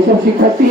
যেসব শিক্ষার্থী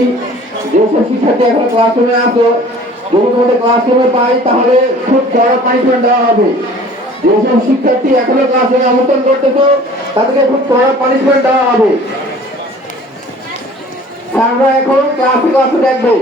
এখনো ক্লাসরুমে আসো, যদি তোমাদের ক্লাসরুমে পাই তাহলে খুব কড়া পানিশমেন্ট দেওয়া হবে। যেসব শিক্ষার্থী এখনো ক্লাসরুমে অবস্থান করতেছো তাদেরকে খুব কড়া পানিশমেন্ট দেওয়া হবে। স্যাররা এখন ক্লাসে দেখবে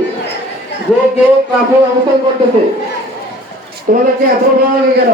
যে কে ক্লাসরুমে অবস্থান করতেছে। তোমাদেরকে এত বড় লাগে কেন?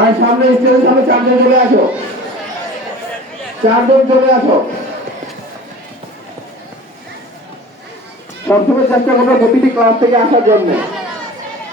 আর সামনে স্টেজের সামনে 4 জন চলে আসো, 4 জন চলে আসো। সবসময় চেষ্টা করবো প্রতিটি ক্লাস থেকে আসার জন্য।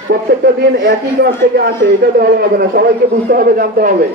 প্রত্যেকটা দিন একই ক্লাস থেকে আসে, এটা তো ভালো হবে না। সবাইকে বুঝতে হবে, জানতে হবে,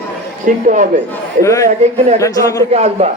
শিখতে হবে। এজন্য এক একদিন এক এক ক্লাস থেকে আসবা।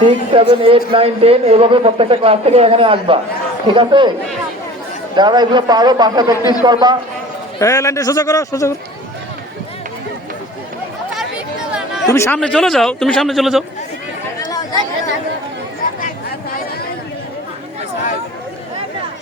6, 7, 8, 9, 10 এভাবে প্রত্যেকটা ক্লাস থেকে এখানে আসবা, ঠিক আছে? যারা এগুলো পারো বাসা প্র্যাকটিস করবা। সোজা করো। তুমি সামনে চলে যাও,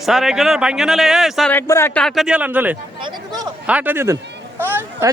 স্যার এগুলো ভাঙ্গে নালে স্যার একবারে একটা আটটা দিয়ে আলান চলে, আটটা দিয়ে দেন।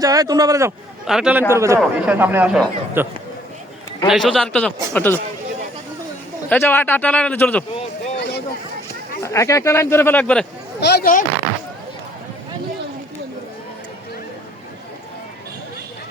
যাও তোমরা বলে যাও, আরেকটা লাইন করবে যাও, সামনে আসো। এই সোজা আরেকটা যাও, যাও 8টা লাইনে চলে যাও, একটা লাইন করে ফেলো একবারে।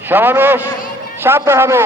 সমাবেশ সাবধান হবে,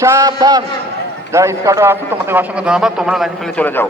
সাবধান। যারা স্কাউট আছো তোমাদের অসংখ্য ধন্যবাদ, তোমরা লাইন ফেলে চলে যাও।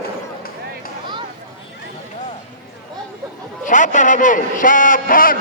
সাবধান হবে, সাবধান।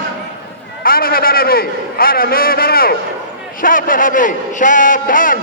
আরামে দাঁড়াবে, আরামে দাঁড়াও। সাবধান হবে, সাবধান।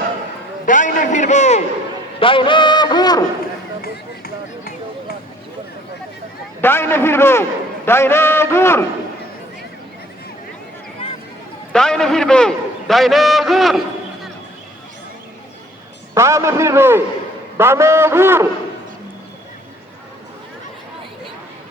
ডাইনে ফিরবে, ডাইনে ঘুর। ডাইনে ফিরবে, ডাইনে ঘুর। ডাইনে ফিরবে, ডাইনে ঘুর। বামে ফিরবে, বামে ঘুর।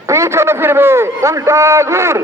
পিছনে ফিরবে, উল্টা ঘুর।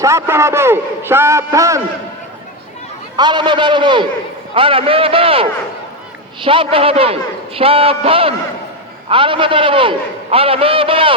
সাবধান হবে, সাবধান। আরামে দাঁড়াবে, আরামে দাও। সাবধান হবে, সাবধান। আরামে দাঁড়াবে, আরামে দাও।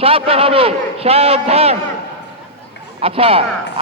সাবধান হবে, সাবধান। আচ্ছা,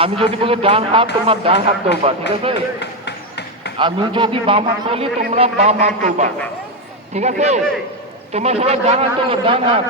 আমি যদি বলি ডান হাত, তোমরা ডান হাত তুলবা, ঠিক আছে? আমি যদি বাম হাত বলি তোমরা বাম হাত তুলবা, ঠিক আছে? তোমরা সবাই ডান হাত তোলো, ডান হাত।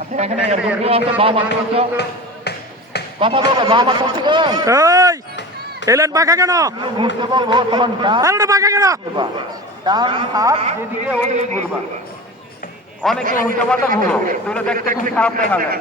আচ্ছা, এখানে বাম হাত তুলছ, কথা বলো, বাম হাত তুলছে এলেন বাঁকা কেন? বুঝতে পারবো তোমার বাঁকা কেন? ডান হাত যেদিকে ওদিকে ঘুরবা। অনেকে উল্টা পাল্টা ঘুরো, তুলে দেখতে খুবই খারাপ দেখা যায়।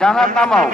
ডান হাত নামাও,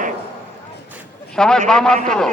সবাই বাম হাত তোলো।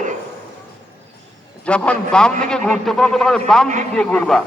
যখন বাম দিকে ঘুরতে পারবো তখন বাম দিক দিয়ে ঘুরবা।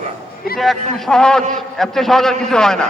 এটা একদম সহজ, এর চেয়ে সহজ আর কিছু হয় না।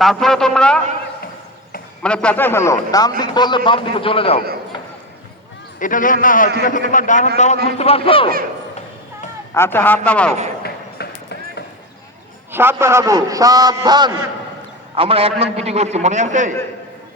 তারপরে তোমরা মানে পেঁচায় ফেলো, ডান দিক বললে বাম দিকে চলে যাও। এটা যেন না হয়, ঠিক আছে? তোমার ডান হাত নামাও, বুঝতে পারছো? আচ্ছা, হাত নামাও। সাবধান হবো, সাবধান। আমরা 1 নং পিটি করছি, মনে আছে?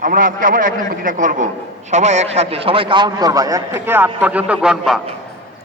আমরা আজকে আবার 1 নং পিটিটা করবো সবাই একসাথে। সবাই কাউন্ট করবা, 1 থেকে 8 পর্যন্ত গণবা।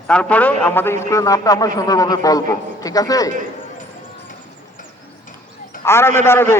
তারপরে আমাদের স্কুলের নামটা আমরা সুন্দরভাবে বলবো, ঠিক আছে? আরামে দাঁড়াবে,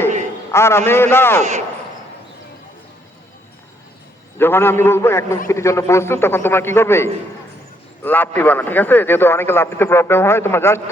আরামে দাও। যখন আমি বলবো 1 নং পিটির জন্য প্রস্তুত, তখন তোমরা কি করবে? লাফ দিবা না, ঠিক আছে? যেহেতু অনেকে লাফ দিতে প্রবলেম হয়, তোমরা জাস্ট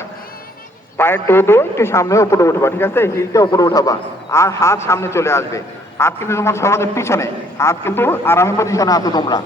পায়ের টো একটু সামনে উপরে উঠবা, ঠিক আছে? হিলটা উপরে উঠাবা, আর হাত সামনে চলে আসবে। হাত কিন্তু তোমার সমাজের পিছনে, হাত কিন্তু আরামের পজিশনে আছো তোমরা।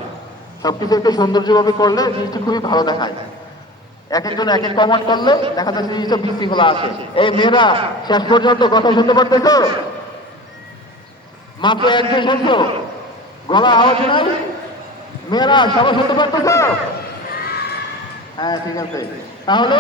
সবকিছু একটু সৌন্দর্যভাবে করলে জিনিসটা খুবই ভালো দেখায়। এক একজন এক এক কমেন্ট করলে দেখা যাচ্ছে জিনিসটা বিশৃঙ্খলা আসে। এই মেয়েরা শেষ পর্যন্ত কথা শুনতে পারতেছো? মাত্র একজন শুনছো, গলা আওয়াজ নাই? মেয়েরা সবাই শুনতে পারতেছো? হ্যাঁ, ঠিক আছে। তাহলে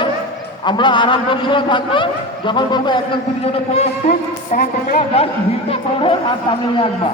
আমরা আরাম পজিশনে থাকবো। যখন বলবো 1 নং পিটির জন্য প্রস্তুত, তখন তোমরা জাস্ট হিলটা করবে আর সামনে নিয়ে আসবা,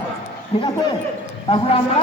ঠিক আছে? তারপরে আমরা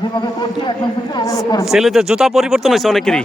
যেভাবে করছি 1 নং পিটিতে ওভাবে করবো। ছেলেদের জুতা পরিবর্তন হয়েছে অনেকেরই।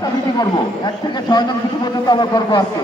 1 থেকে 6 নং পিটি পর্যন্ত আমরা করবো আজকে।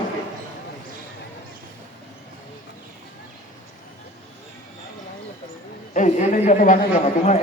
এই এনে যত বাকি গেল, তোমরা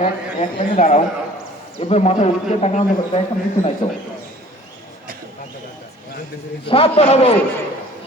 এক এনে দাঁড়াও। এবার মাথা উঠিয়ে তাকানো যাবে, এখন কিছু নাই তো। সাবধান হবে,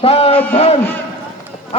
সাবধান।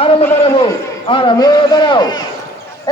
আরামে দাঁড়াবো, আরামে দাঁড়াও।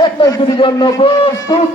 1 নং পিটির জন্য প্রস্তুত।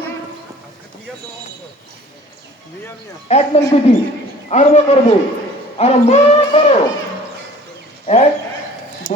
1 নং পিটি আরম্ভ করবো, আরম্ভ করো। 1 2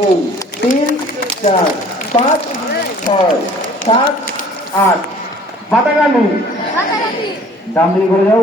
3 4 5 6 7 8 মাতাকানি ডান দিকে করে যাও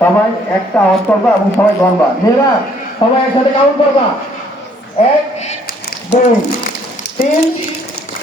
সবাই একটা আওয়াজ করবা এবং সবাই গণবা মেয়েরা সবাই একসাথে কাউন্ট করবা 1 2 3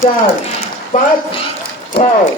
4 5 6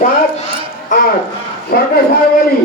7 8 সরকার সাহেব আলী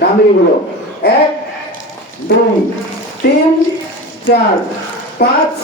ডান দিকে গুলো 1 2 3 4 5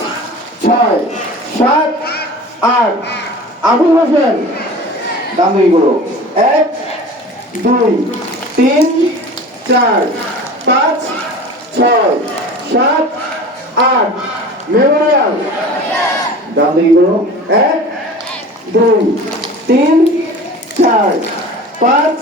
6 7 8 আবুল হোসেন ডান দিকে গুলো 1 2 3 4 5 6 7 8 মেমোরিয়াল ডান দিকে গুলো 1 2 3 4 5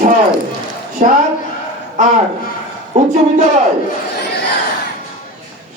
6 7 8 উচ্চ বিদ্যালয়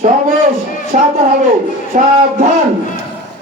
সমাবেশ সাবধান হবে সাবধান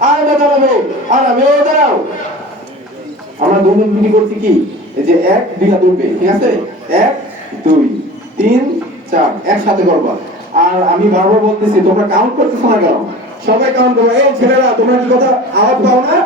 আর দাঁড়াবে আর মেয়ে দাঁড়াও আমরা দুজন মিটি করছি কি এই যে 1 2 হাত উঠবে ঠিক আছে 1 2 3 4 একসাথে করবা আর আমি বারবার বলতেছি তোমরা কাউন্ট করতেছো না কেন সবাই কাউন্ট করবে এই ছেলেরা তোমরা কি কথা আওয়াজ পাও না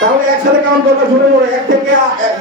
তাহলে একসাথে কাউন্ট করবা শুনে পড়ে 1 থেকে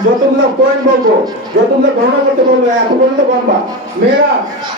যতগুলো পয়েন্ট বলবো যতগুলো গণনা করতে বলবো এত পর্যন্ত গণবা মেয়েরা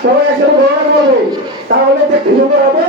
সবাই একসাথে গণনা করবে তাহলে দেখতে সুন্দর হবে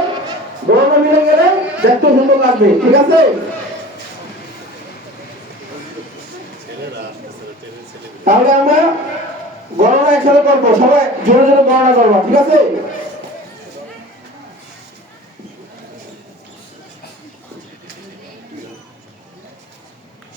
গণনা মিলে গেলে দেখতে সুন্দর লাগবে ঠিক আছে তাহলে আমরা গণনা একসাথে করবো সবাই জোরে জোরে গণনা করবো ঠিক আছে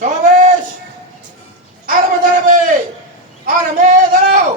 সমাবেশ আরামে দাঁড়াবে আরামে দাঁড়াও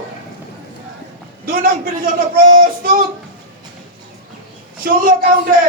2 নং পিটির জন্য প্রস্তুত 16 কাউন্টে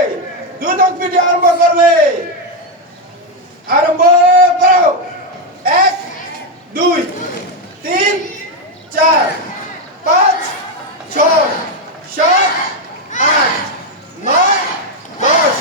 2 নং পিটি আরম্ভ করবে আরম্ভ করো 1 2 3 4 5 6 7 8 9 10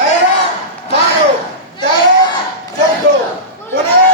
11 12 13 14 15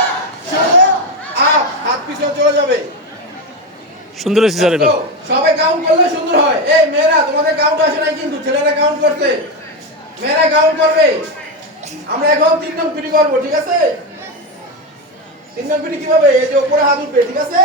16 হাত পিছনে চলে যাবে সুন্দর হয়েছে স্যার এটা সবাই কাউন্ট করলে সুন্দর হয় এই মেয়েরা তোমাদের কাউন্ট আসে নাই কিন্তু ছেলেরা কাউন্ট করতে মেয়েরা কাউন্ট করবে আমরা এখন 3 নং পিটি করব ঠিক আছে 3 নং পিটি কিভাবে এই যে উপরে হাত উঠবে ঠিক আছে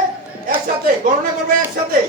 একসাথে গণনা করবে একসাথে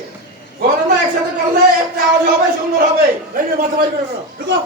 গণনা একসাথে করলে একটা আওয়াজ হবে সুন্দর হবে এই যে মাথা বাইর করে নাও ঢুকো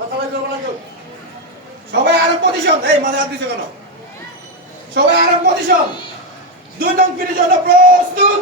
মাথা বাইর করবে না কেউ সবাই আরাম পজিশন এই মাথা হাত দিছো কেন সবাই আরাম পজিশন 2 নং পিটির জন্য প্রস্তুত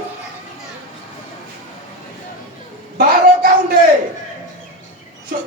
12 কাউন্টে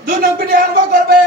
2 নং পিটি আরম্ভ করবে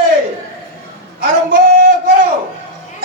আরম্ভ করো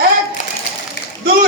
1 2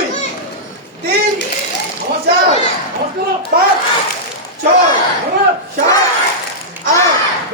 3 4 5 6 7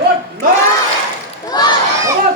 8 9 গুড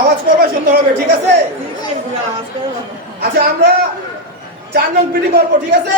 আওয়াজ করবে সুন্দর হবে ঠিক আছে আচ্ছা আমরা 4 নং পিটি করবো ঠিক আছে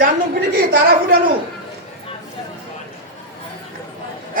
4 নং পিটি কি তারা ফুটানো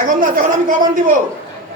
এখন না যখন আমি কমান্ড দিব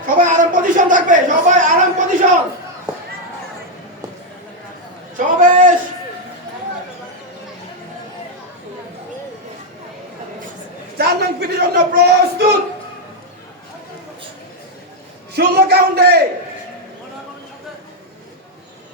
সবাই আরাম পজিশন থাকবে সবাই আরাম পজিশন সমাবেশ 4 নং পিটির জন্য প্রস্তুত 16 কাউন্টে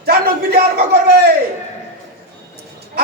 4 নং পিটি আরম্ভ করবে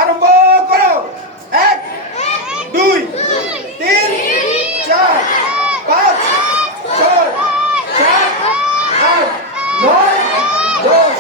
আরম্ভ করো 1 2 3 4 5 6 7 8 9 10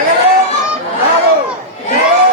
11 12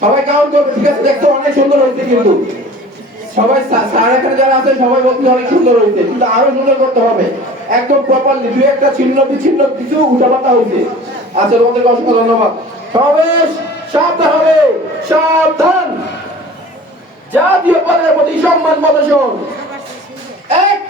সবাই কাউন্ট করবে ঠিক আছে দেখতে অনেক সুন্দর হয়েছে কিন্তু সবাই স্যার এখানে যারা আছে সবাই বলতে অনেক সুন্দর হয়েছে কিন্তু আরো সুন্দর করতে হবে একদম প্রপারলি দুই একটা ছিন্ন বিচ্ছিন্ন কিছু উল্টাপাল্টা হয়েছে আচ্ছা তোমাদেরকে অসংখ্য ধন্যবাদ সমাবেশ সাবধান হবে সাবধান জাতীয় পদের প্রতি সম্মান প্রদর্শন 1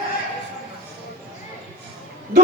2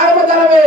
আরামে দাঁড়াবে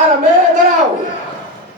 আরামে দাঁড়াও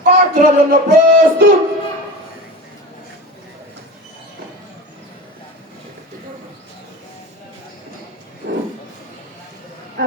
প্রার্থনার জন্য প্রস্তুত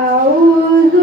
أعوذ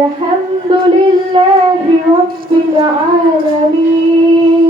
الحمد لله رب العالمين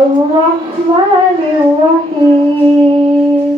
الرحمن الرحيم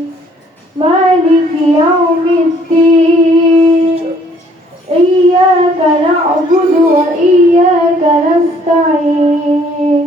مالك يوم الدين إياك نعبد وإياك نستعين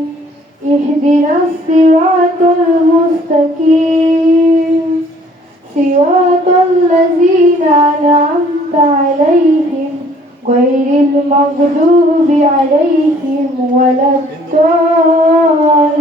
اهدنا الصراط المستقيم صراط الذين أنعمت عليهم غير المغضوب عليهم ولا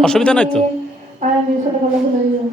অসুবিধা নাই তো? الضالين آمين صدق الله العظيم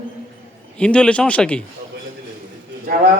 হিন্দু হলে সমস্যা কি? যারা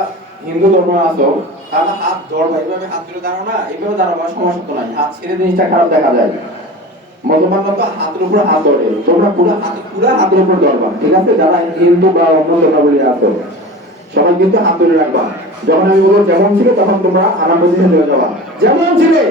হিন্দু ধর্ম আছো তারা হাত ধরবা, এইভাবে হাত ধরে দাঁড়াও না, এইভাবে দাঁড়াবা, সমস্যা তো নাই। হাত ছেড়ে জিনিসটা খারাপ দেখা যায়। মুসলমানরা তো হাতের উপর হাত ধরে, তোমরা পুরো হাতের উপর ধরবা, ঠিক আছে? যারা হিন্দু বা অন্য ধর্মাবলী আছো সবাই কিন্তু হাত ধরে রাখবা। যখন আমি বলবো যেমন ছিল তখন তোমরা আরাম পজিশন চলে যাবা। যেমন ছিলে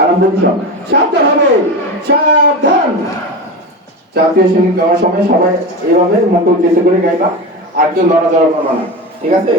আরাম পজিশন। সাবধান হবে, সাবধান। জাতীয় সঙ্গীত গাওয়ার সময় সবাই এইভাবে মুখ উদ্দেশ্য করে গাইবা, আর কেউ নড়াচড়া করবা না, ঠিক আছে?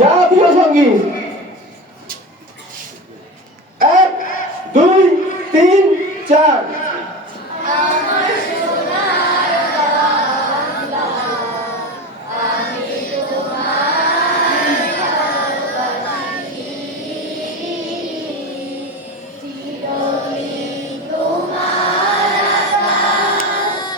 জাতীয় সঙ্গীত 1 2 3 4।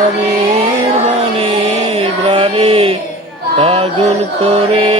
আমির মনে প্রাণে পাগল করে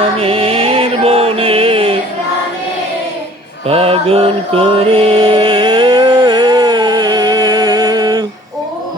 আমির বনে পাগল করে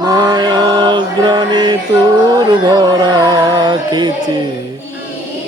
মায়া গ্রামে তোর ভরা কেচে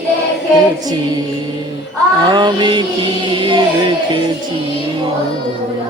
দেখেছি আমি কি দেখেছি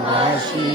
হাসি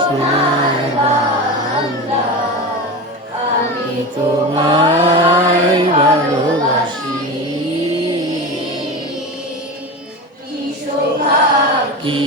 সোনার বাংলা আমি তোমায় ভালোবাসি কি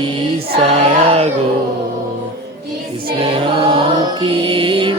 ছায়া গো কি স্নেহ কি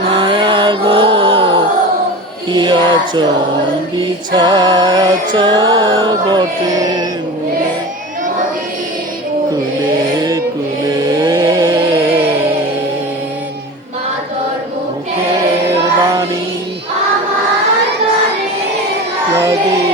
মায়া গো কি আচল বিছায়াছ বটে কুলে কুলে মুখের বাণী লাগে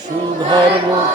সুধর মুখ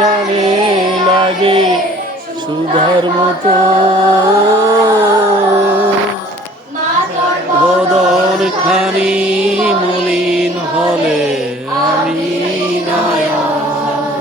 কানে লাগে সুধার মতো বদর খানি মলিন হলে আমি নয়ন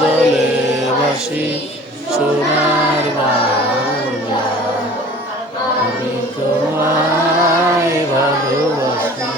জলে বাসি সোনার বাংলা আমি তোমায় ভালোবাসি।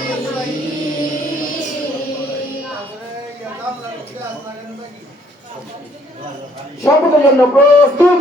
শপথের জন্য প্রস্তুত।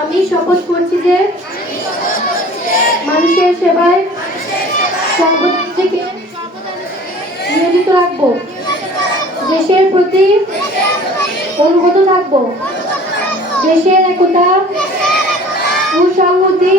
আমি শপথ করছি যে মানুষের সেবায় সর্বদাকে নিয়োজিত রাখব, দেশের প্রতি অনুগত থাকব, দেশের একতা ও সংহতি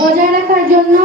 বজায় রাখার জন্য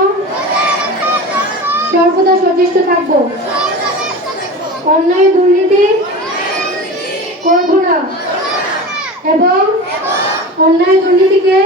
সর্বদা সচেষ্ট থাকব, অন্যায় দুর্নীতি করব না এবং অন্যায় দুর্নীতিকে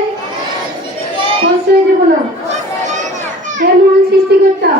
প্রশ্রয় দেব না। হে মহান সৃষ্টিকর্তা,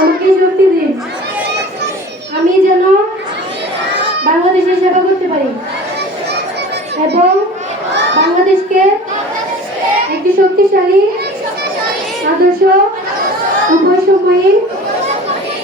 আমাকে শক্তি দিন আমি যেন বাংলাদেশের সেবা করতে পারি এবং বাংলাদেশকে একটি শক্তিশালী আদর্শ ও বৈষম্যহীন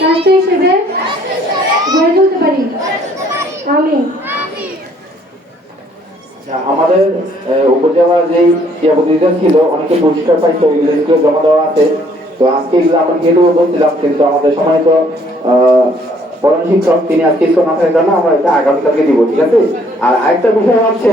রাষ্ট্র হিসেবে গড়ে তুলতে পারি। আমি আমাদের উপজেলার যেই ক্রীড়া প্রতিযোগিতা ছিল অনেকে পুরস্কার পাইতো, এগুলো জমা দেওয়া আছে। তো আজকে এগুলো আমরা কেটে বলছিলাম, কিন্তু আমাদের সময় তো প্রধান শিক্ষক তিনি আজকে স্কুল না থাকার জন্য আমরা এটা আগামীকালকে দিব, ঠিক আছে। আর আরেকটা বিষয় হচ্ছে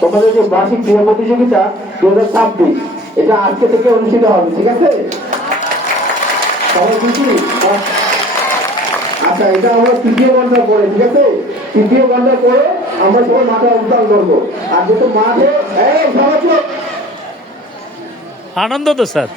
তোমাদের যে বার্ষিক ক্রীড়া প্রতিযোগিতা 2026 এটা আজকে থেকে অনুষ্ঠিত হবে, ঠিক আছে। সবাই খুশি? আচ্ছা, এটা আমরা তৃতীয় ঘন্টা পরে, ঠিক আছে, তৃতীয় ঘন্টা পরে আমরা সবাই মাঠে অবস্থান করবো। আর যেহেতু মাঠে আনন্দ তো স্যার,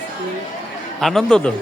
আনন্দ তো।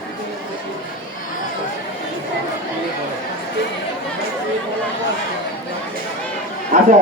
আচ্ছা,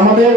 আমাদের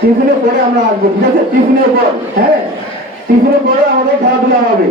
টিফিনের পরে আমরা আসবো, ঠিক আছে, টিফিনের পর। হ্যাঁ, টিফিনের পরে আমাদের খেলাধুলা হবে।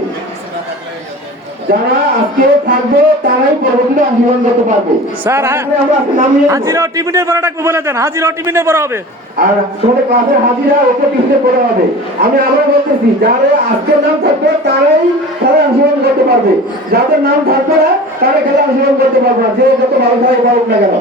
যারা আজকে থাকবে তারাই পরবর্তীতে অংশগ্রহণ করতে পারবে। স্যার, আমরা আজকে নামিয়ে দেব। হাজিরাও টিফিনের পরে ডাকবো বলে দেন, হাজিরাও টিফিনের পরে হবে। আর তোমাদের ক্লাসের হাজিরা ওকে টিফিনে পড়ে হবে। আমি আবার বলতেছি, যারা আজকের নাম থাকবে তারাই খেলা অংশগ্রহণ করতে পারবে, যাদের নাম থাকবে না তারা খেলা অংশগ্রহণ করতে পারবে না, যে যত ভালো খেলাই পারুক না কেন।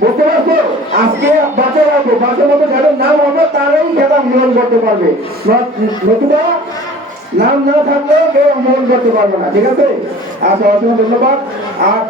বুঝতে পারছো? আজকে বাচ্চা রাখবো, বাচ্চার মতো যাদের নাম হবে তারাই খেলা অংশগ্রহণ করতে পারবে, নতুবা নাম না থাকলেও কেউ অংশগ্রহণ করতে পারবে না, ঠিক আছে। আচ্ছা, অসংখ্য ধন্যবাদ। আর